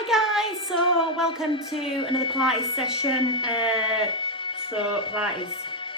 Hi guys, so welcome to another Pilates session. Pilates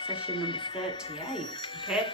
session number 38, okay?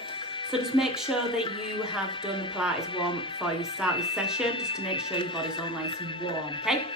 So just make sure that you have done the Pilates warm before you start this session, just to make sure your body's all nice and warm, okay?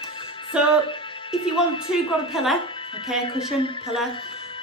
So if you want to, grab a pillow, okay, cushion, pillow,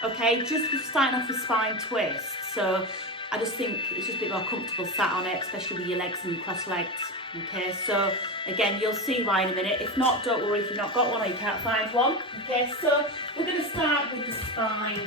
okay? Just starting off with spine twist. So I just think it's just a bit more comfortable sat on it, especially with your legs and cross legs. Okay, so again, you'll see why in a minute. If not, don't worry if you've not got one or you can't find one. Okay, so we're going to start with the spine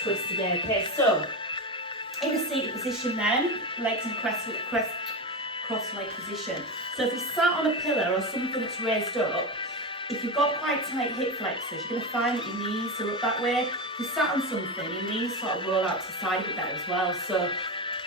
twist today. Okay, so in a seated position then, legs in cross leg position. So if you sat on a pillar or something that's raised up, if you've got quite tight hip flexors, you're going to find that your knees are up that way. If you sat on something, your knees sort of roll out to the side a bit better as well. So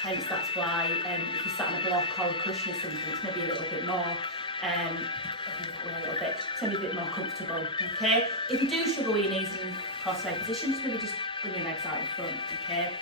hence that's why if you sat on a block or a cushion or something, it's maybe a little bit more, it's maybe a bit more comfortable, okay? If you do struggle with your knees in cross-leg position, just maybe just bring your legs out in front, okay?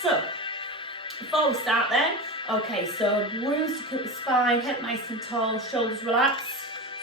So, before we start then, okay, so rooms to keep the spine, head nice and tall, shoulders relaxed.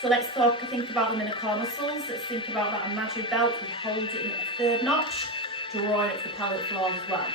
So let's think about the inner core muscles. Let's think about that imaginary belt. We hold it in at the third notch, drawing it to the pelvic floor as well.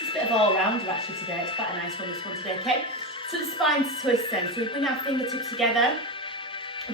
It's a bit of all-rounder actually today. It's quite a nice one, this one today, okay? So the spine's twist then. So we bring our fingertips together,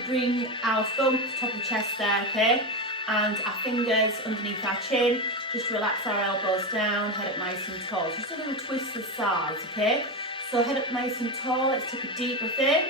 bring our thumb to the top of the chest there, okay? And our fingers underneath our chin. Just relax our elbows down, head up nice and tall. Just a little twist to the sides, okay? So head up nice and tall. Let's take a deep breath in.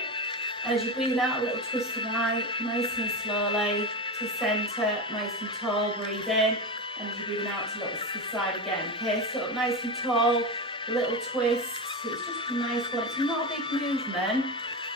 And as you're breathing out, a little twist to the right, nice and slowly, to centre, nice and tall, breathe in. And as you're breathing out, to look to the side again, okay? So up nice and tall, a little twist. So it's just a nice one. It's not a big movement,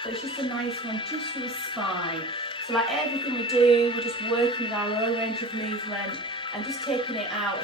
but it's just a nice one, just for the spine. So like everything we do, we're just working with our own range of movement and just taking it out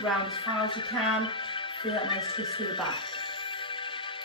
round as far as we can. Feel that nice twist through the back.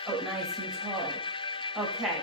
Up nice and tall. Okay.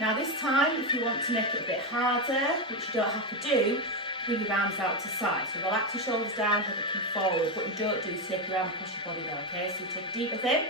Now this time, if you want to make it a bit harder, which you don't have to do, bring your arms out to side. So relax your shoulders down, head come forward. What you don't do is take your arm across your body there, okay? So you take a deep breath in,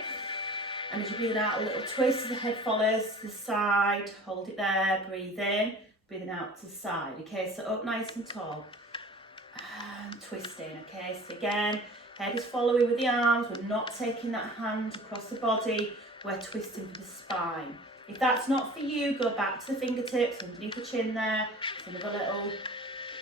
and as you're breathing out, a little twist as the head follows to the side. Hold it there, breathe in, breathing out to the side, okay? So up nice and tall, and twisting, okay? So again, head is following with the arms. We're not taking that hand across the body. We're twisting for the spine. If that's not for you, go back to the fingertips, underneath the chin there. So another little,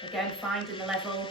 again, finding the level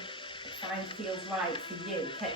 that feels right for you, okay?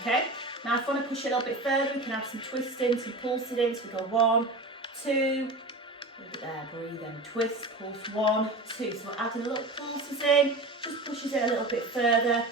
Okay, now if you want to push it a little bit further, we can have some twisting, some pulsing in. So we go 1, 2, hold it there, breathe in, twist, pulse, 1, 2. So we're adding a little pulses in, just pushes it a little bit further.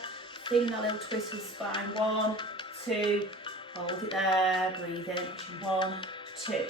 Feeling that little twist with the spine, 1, 2, hold it there, breathe in, pushing 1, 2.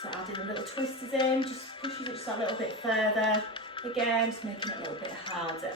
So adding a little twisters in, just pushes it just a little bit further. Again, just making it a little bit harder.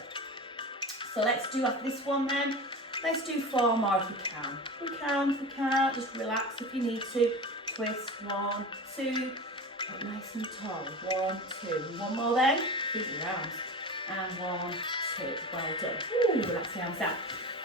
So let's do after this one then. Let's do 4 more if we can. If we can't, just relax if you need to. Twist, 1, 2, up nice and tall. 1, 2. One more then. Feet your arms. And 1, 2. Well done. Ooh, relax the arms down.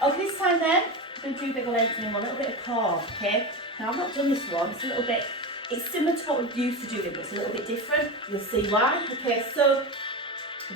Okay, this time then, we're going to do a bit of lengthening, a little bit of core, okay? Now I've not done this one, it's a little bit, it's similar to what we're used to doing, but it's a little bit different. You'll see why. Okay, so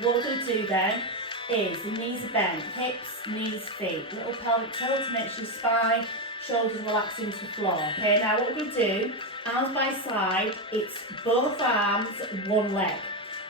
what we're going to do then is the knees are bent, hips, knees, feet, little pelvic tilt to make sure your spine, shoulders relax into the floor. Okay, now what we're going to do, arms by side, it's both arms, one leg.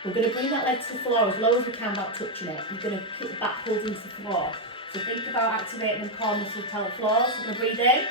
We're going to bring that leg to the floor as low as we can without touching it. You're going to keep the back pulled into the floor. So think about activating the core muscle pelvic floor. So we're going to breathe in.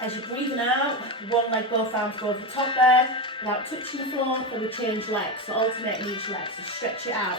As you're breathing out, one leg, both arms go over the top there, without touching the floor, then we change legs, so alternating each leg, so stretch it out.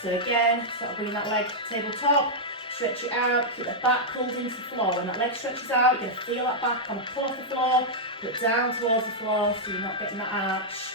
So again, sort of bring that leg tabletop, stretch it out, keep the back pulled into the floor. When that leg stretches out, you're going to feel that back kind of pull off the floor, put down towards the floor so you're not getting that arch.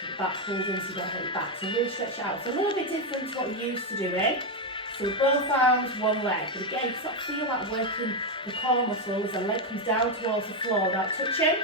Keep the back pulled in so you don't hit your back, so really stretch it out. It's a little bit different to what you're used to doing. So both arms, one leg. But again, you sort of feel that working the core muscle as the leg comes down towards the floor without touching.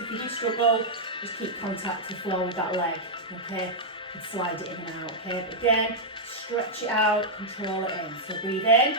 If you do struggle, just keep contact to the floor with that leg, okay? And slide it in and out, okay? But again, stretch it out, control it in. So breathe in,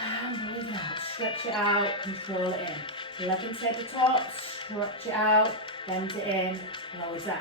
and breathe out. Stretch it out, control it in. Leg in tabletop, stretch it out, bend it in, roll it out.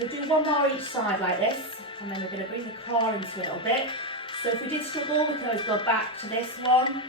So do one more each side like this, and then we're going to bring the core into a little bit. So if we did struggle, we can always go back to this one.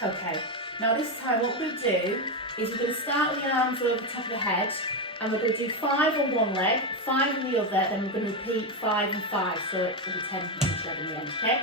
Okay, now this time what we're going to do is we're going to start with the arms over the top of the head, and we're going to do 5 on one leg, 5 on the other, then we're going to repeat 5 and 5, so it will be 10 on each leg in the end, okay?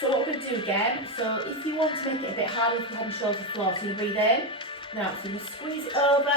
So what we're going to do again, so if you want to make it a bit harder with your head and shoulders to the floor, so you breathe in, now so you squeeze it over,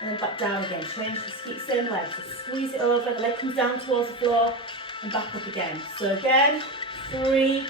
and then back down again, change, just keep same leg, so squeeze it over, the leg comes down towards the floor, and back up again. So again, 3,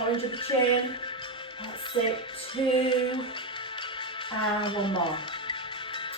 orange of the chin, that's it, 2, and 1 more.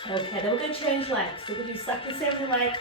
Okay, then we're going to change legs, so we're going to do exactly the same with the leg,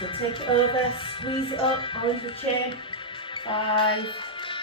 so take it over, squeeze it up, orange of the chin, 5,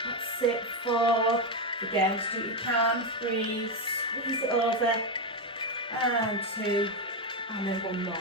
that's it, 4, again, just do what you can, 3, squeeze it over, and 2, and then 1 more.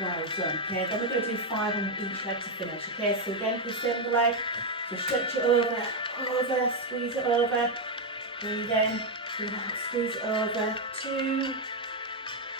Well done. Okay, then we're going to do 5 on each leg to finish. Okay, so again, put the same on the leg, so stretch it over, squeeze it over, breathe in, breathe out, squeeze it over, 2,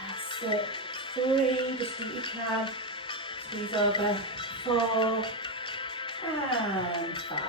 that's it, 3, just do what you can, squeeze over, 4, and 5.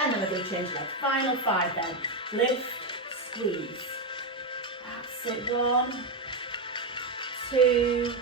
And then we're going to change leg. Final 5 then. Lift, squeeze. That's it. 1, 2,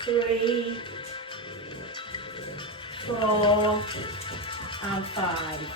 3, 4, and 5.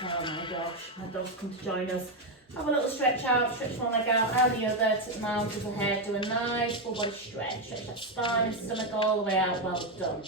Oh my gosh, my dog's come to join us. Have a little stretch out, stretch one leg out, and the other, take the arms to the head, do a nice full body stretch, stretch that spine and stomach all the way out, well done.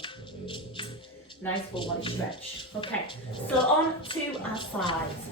Nice full body stretch. Okay, so on to our sides.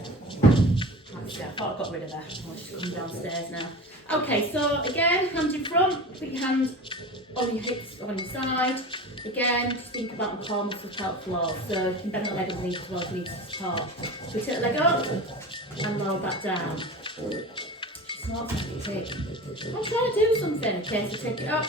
That's it, I thought I got rid of her. I'll just come downstairs now. Okay, so again, hands in front, put your hands on your hips, on your side. Again, just think about the core muscles out floor. So you can bend that leg underneath as well as you need to support. So take the leg up and lower that down. It's not take. I'm trying to do something. Okay, so take it up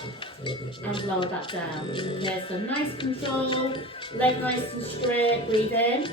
and lower that down. Okay, so nice control, leg nice and straight, breathe in.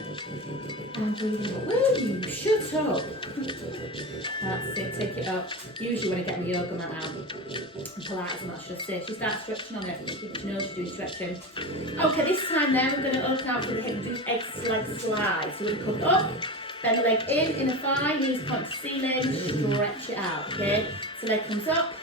And breathe out. Will you shut up? That's it, take it up. Usually when I get my yoga mat out and Pilates, I'm not sure say. She starts stretching on it, she knows she's doing stretching. Okay, this time then we're going to open out for the hip and do extra leg slide. So we're going to come up, bend the leg in, inner thigh, knees point to ceiling, stretch it out, okay? So leg comes up,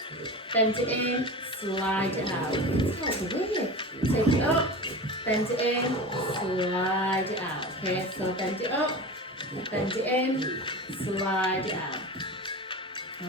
bend it in, slide it out. It's like weird. Take it up, bend it in, slide it out, okay? So bend it up, bend it in, slide it out.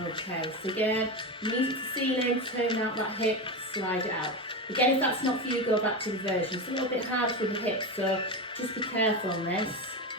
Okay, so again, knees to ceiling, turn out that hip, slide it out. Again, if that's not for you, go back to reversion. It's a little bit hard for the hips, so just be careful on this,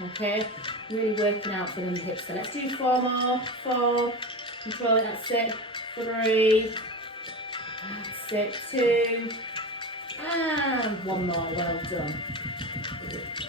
okay? Really working out for them hips. So let's do 4 more, 4, control it, that's it, 3, that's it, 2, and 1 more, well done.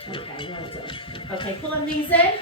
Okay, well done. Okay, pull them knees in,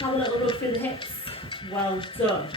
have a little rub through the hips, well done.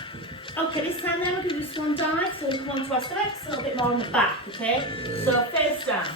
Okay, this time then we're going to do swan dive, so we come onto our stomachs, a little bit more on the back, okay? So face down,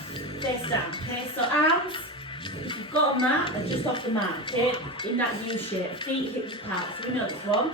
okay? So arms, if you've got a mat, they're just off the mat, okay? In that U shape, feet hips apart, so we know this one.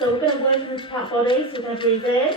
So we're going to work with the part body, so we're going to breathe in.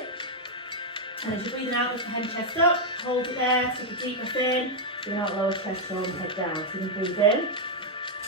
And as you're breathing out, lift the head and chest up, hold it there, take a deep breath in, breathe out, lower chest, shoulders, head down. So you can breathe in,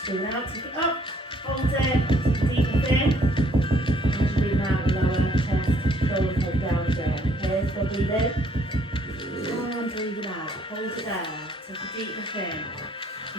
breathe out, take it up, hold it, take a deep breath in, and as you're breathing out, lower chest, shoulders, head down again. Okay, so breathe in, and breathe out, hold it there, take a deep breath in.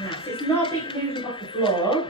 Now, so it's not a big movement off the floor.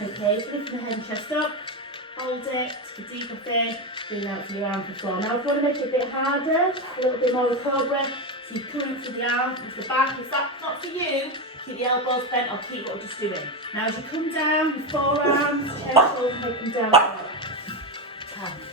Okay, so lift the head and chest up, hold it, take a deep breath in, breathe out to your arm to the floor. Now if you want to make it a bit harder, a little bit more of a cobra, so you're coming to the arm, to the back. If that's not for you, keep the elbows bent or keep what we're just doing. Now as you come down, your forearms, chest, shoulders, head come down.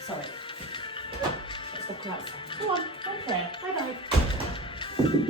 Sorry. Let's walk outside. Go on, okay, bye-bye.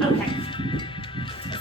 Okay,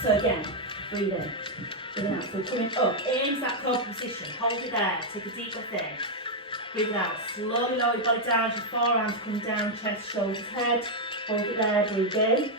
so again, breathe in. Breathe out, so coming up into that cobra position, hold it there, take a deep breath in. Breathe it out, slowly lower your body down, your forearms come down, chest, shoulders, head. Hold it there, breathe in.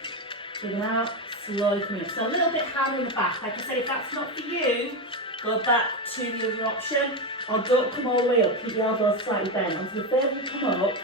Breathe it out, slowly coming up. So a little bit harder in the back. Like I said, if that's not for you, go back to the other option, or don't come all the way up, keep your elbows slightly bent. And the further you come up,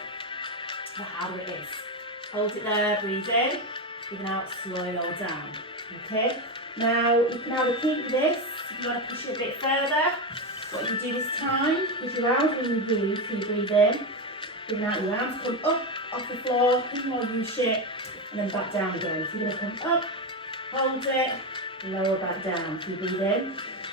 the harder it is. Hold it there, breathe in. breathing out, slowly lower down. Okay, now you can either keep this, if you want to push it a bit further. What you do this time is your arms when you breathe, so you breathe in, breathing out, your arms come up off the floor, in more U shape, and then back down again. So you're going to come up, hold it, lower back down. So you breathe in,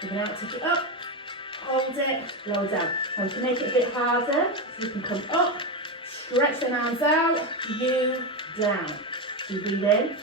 breathing out, take it up, hold it, lower down. Now to make it a bit harder, so you can come up, stretch the arms out, U, down. So you breathe in,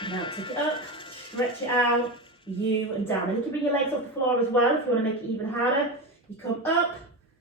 and now take it up, stretch it out, U and down. And you can bring your legs off the floor as well if you want to make it even harder. You come up,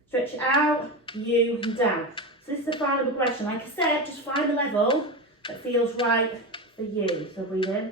stretch it out, U and down. So this is the final progression. Like I said, just find the level that feels right for you. So breathe in,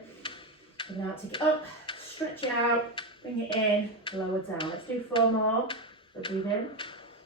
and now take it up, stretch it out, bring it in, lower down. Let's do 4 more. So breathe in,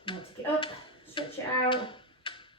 now take it up, stretch it out,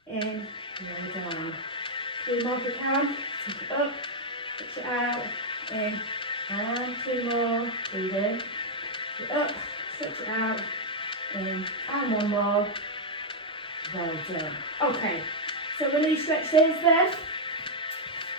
in, lower down. 3 more if you can. Take it up, stretch it out, in, and 2 more. Breathe in, take it up, stretch it out, in, and 1 more. Well done. Okay, so really stretch this then.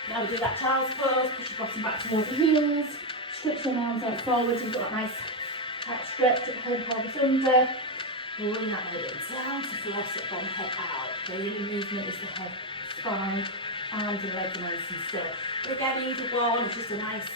Now we do that child's pose, push your bottom back towards the heels, stretch your arms out forwards, you've got that nice back stretch at the head, pelvis under. Bring that leg down to floss it, bottom head out. Okay, the only movement is the head, spine, arms and legs are nice and still. But again, either one, it's just a nice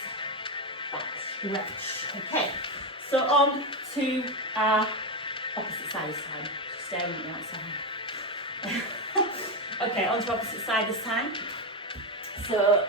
back stretch. Okay, so on to our opposite side this time. Just staring at me outside. Okay, on to opposite side this time. So,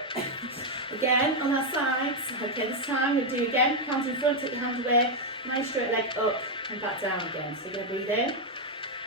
again, on our sides, okay, this time we'll do again, hands in front, take your hands away, nice straight leg up and back down again. So you're going to breathe in,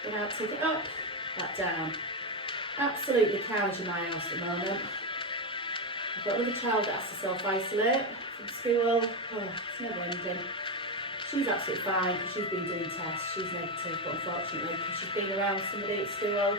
breathe out, take it up, back down. Absolutely cows in my house at the moment. I've got another child that has to self-isolate from school. Oh, it's never ending. She's absolutely fine because she's been doing tests, she's negative, but unfortunately because she's been around somebody at school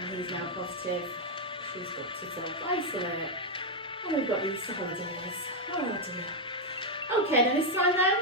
and he's now positive, she's got to self-isolate. And we've got these holidays. Oh dear. Okay, then this time then,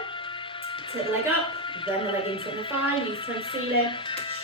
take the leg up, then the leg into the thigh, knees turn ceiling,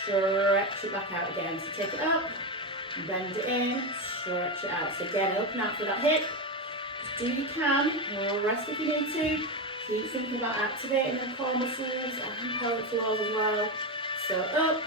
stretch it back out again. So take it up, bend it in, stretch it out. So again, open out for that hip. Just do what you can, or rest if you need to. Keep thinking about activating the core muscles and pelvic floor as well. So up,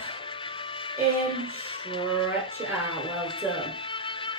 in, stretch it out. Well done.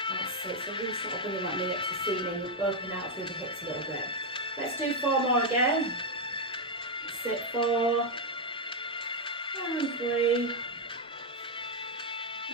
That's it. So really sort of bringing that knee up to the ceiling, open out through the hips a little bit. Let's do 4 more again. Sit 4, and 3,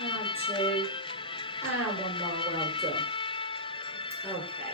and 2, and 1 more. Well done. Okay.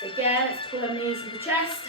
So again, let's pull our knees to the chest.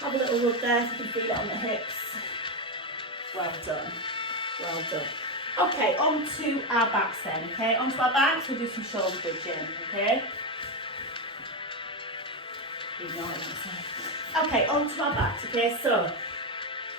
Have a little rub there if you can feel it on the hips. Well done. Well done. Okay, on to our backs then, okay? On to our backs, we'll do some shoulder bridging, okay? Okay, on to our backs, okay? So,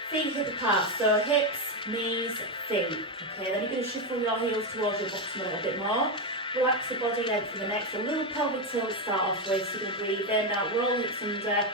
feet hip apart, so hips, knees, feet, okay? Then you're going to shuffle your heels towards your bottom a little bit more. Relax the body length for the next. A little pelvic tilt to start off with, so you're going to breathe in, now roll hips under,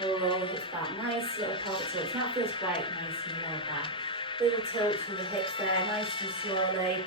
roll hips back. Nice little pelvic tilt, so that feels quite nice in the lower back. Little tilt through the hips there, nice and slowly,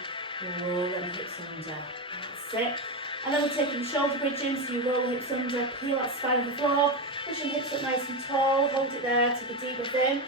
roll them hips under, that's it. And then we're taking the shoulder bridging, so you roll the hips under, peel that spine on the floor, push your hips up nice and tall, hold it there, take a deep breath in,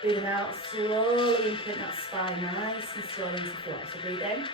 breathing out, slowly imprint that spine nice and slowly into the floor. So breathe in,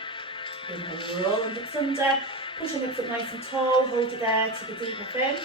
inhale, roll the hips under, push your hips up nice and tall, hold it there, take a deep breath in.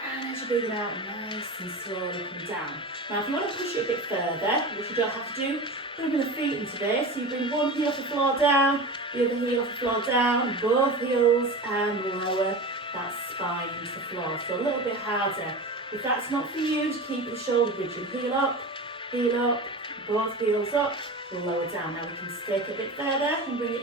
And as you're breathing out, nice and slowly come down. Now, if you want to push it a bit further, which you don't have to do, bring the feet into this. So you bring one heel off the floor down, the other heel off the floor down, both heels, and lower that spine into the floor. So a little bit harder. If that's not for you, just keep the shoulder bridging. Heel up, both heels up, lower down. Now we can stick a bit further and bring it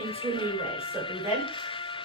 into a knee raise. So breathe in.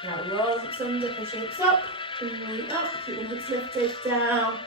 Now roll hips under, push your hips up. Bring up, keep the hips lifted, down,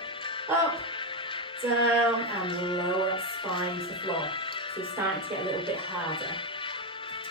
up, down, and lower that spine to the floor. So it's starting to get a little bit harder.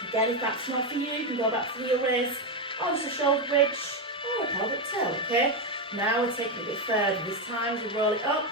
Again, if that's not for you, you can go back to heel raise, or just a shoulder bridge, or a pelvic tilt, okay? Now we're taking it a bit further. This time we roll it up,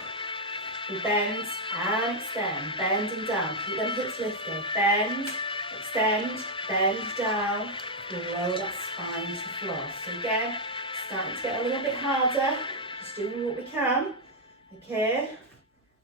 we bend and extend, bend and down. Keep them hips lifted, bend, extend, bend down, lower that spine to the floor. So again, starting to get a little bit harder. Just doing what we can, okay?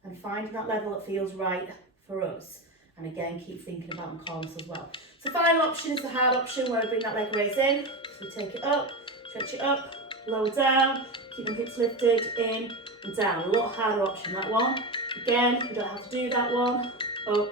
And finding that level that feels right for us. And again, keep thinking about the corners as well. So final option is the hard option where we bring that leg raise in. So we take it up, stretch it up, lower down, keep the hips lifted, in and down. A lot harder option, that one. Again, you don't have to do that one. Up,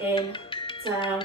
in, down,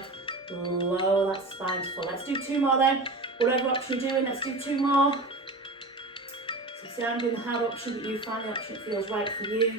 lower that spine to full. Let's do 2 more then. Whatever option you're doing, let's do 2 more. So see, I'm doing the hard option, but you find the option that feels right for you.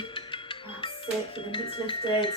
That's it, keep the hips lifted.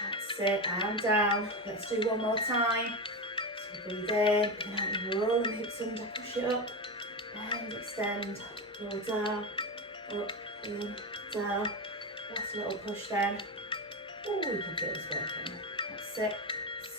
That's it, and down. Let's do one more time. So breathe in, roll the hips under, push it up, and extend, roll down, up, in, down. Last little push then. Oh, you can feel this working. That's it.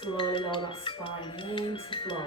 Slowly lower that spine into the floor.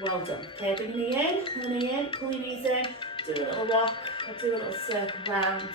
Well done. Okay, bring your knee in, pull your knees in, do a little rock, or do a little circle round.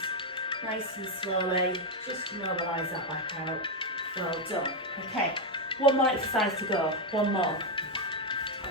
Nice and slowly, just to mobilise that back out. Well done. Okay, one more exercise to go. One more.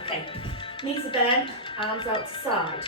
Okay, knees are bent, arms out to side.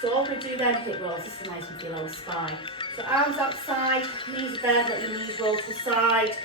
So all we do then, hip rolls. This is nice one for your lower spine. So arms out to side, knees are bent, let your knees roll to the side,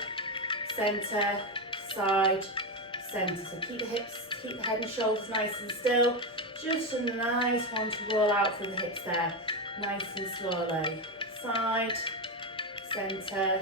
centre, side, centre. So keep the hips, keep the head and shoulders nice and still. Just a nice one to roll out through the hips there. Nice and slowly. Side, centre,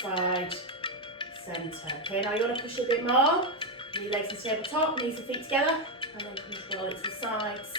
side, centre. Okay, now you want to push a bit more. Knee legs and tabletop, knees and feet together, and then control it to the sides.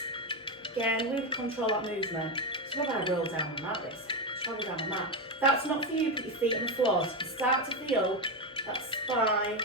Again, really control that movement. So what about I roll down the mat this? Travel down the mat. If that's not for you, put your feet on the floor. So you can start to feel that spine,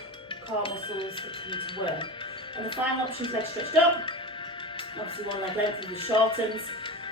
core muscles that come to work. And the final option is legs stretched up. Obviously one leg lengthens and shortens.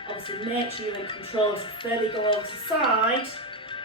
Obviously make sure you're in control. As you further go over to the side,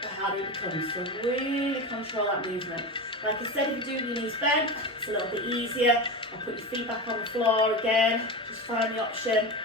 the harder it becomes. So really control that movement. Like I said, if you do your knees bent, it's a little bit easier. I'll put your feet back on the floor again. Just find the option that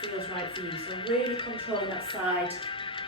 feels right for you. So really controlling that side.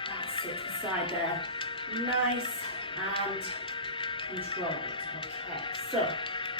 That's it, the side there. Nice and controlled. Okay, so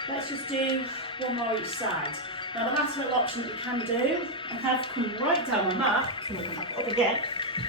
let's just do one more each side. Now the last little option that you can do, and have come right down the mat, come back up again,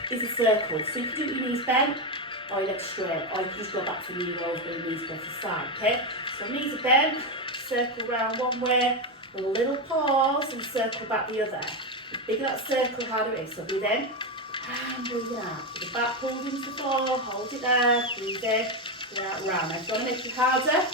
is a circle. So you can do your knees bent, or your legs straight, or you can just go back to knee rolls where your knees go to the side, okay? So knees are bent, circle round one way, a little pause, and circle back the other. The bigger that circle, the harder it is. So breathe in, and breathe out. With the back pulled into the floor, hold it there, breathe in, breathe out, round. Now if you want to make it harder,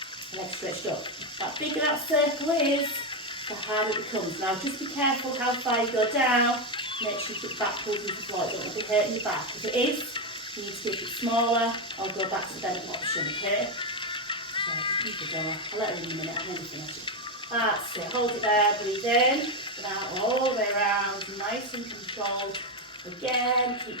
legs stretched up. The bigger that circle is, the harder it becomes. Now just be careful how far you go down. Make sure you put the back pulled into the floor. You don't want to be hurting your back. If it is, you need to make it smaller or go back to the bent option, okay? So just keep the door. I'll let her in a minute, I'm ready to finish it. That's it. Hold it there, breathe in, breathe out all the way around, nice and controlled. Again, keep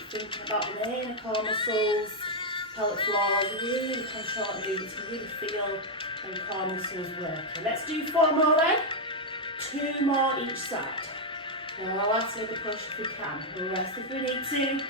thinking about the inner core muscles, pelvic floors, really control the movement to really feel the core muscles working. Let's do 4 more then. 2 more each side. Now I'll ask you to push if we can. Rest if we need to.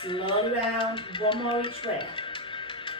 Slowly round, 1 more each way.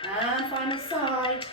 And final side.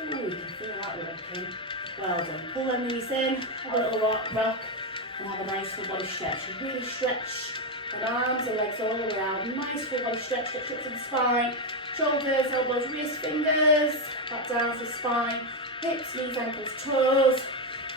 Ooh, you can feel that working. Well done. Pull them knees in, have a little rock, and have a nice full body stretch. You really stretch the arms and legs all the way out. Nice full body stretch, stretch up to the spine. Shoulders, elbows, wrists, fingers. Back down to the spine. Hips, knees, ankles, toes.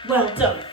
Well done.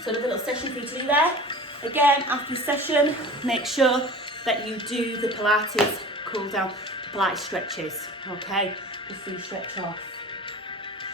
So there's a little session for you to do there. Again, after the session, make sure that you do the Pilates cool down, Pilates stretches. Okay, just so you stretch off.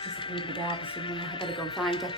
Just a little garden somewhere. I better go and find her.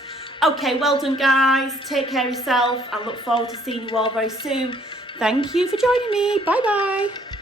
Okay, well done, guys. Take care of yourself. I look forward to seeing you all very soon. Thank you for joining me. Bye bye.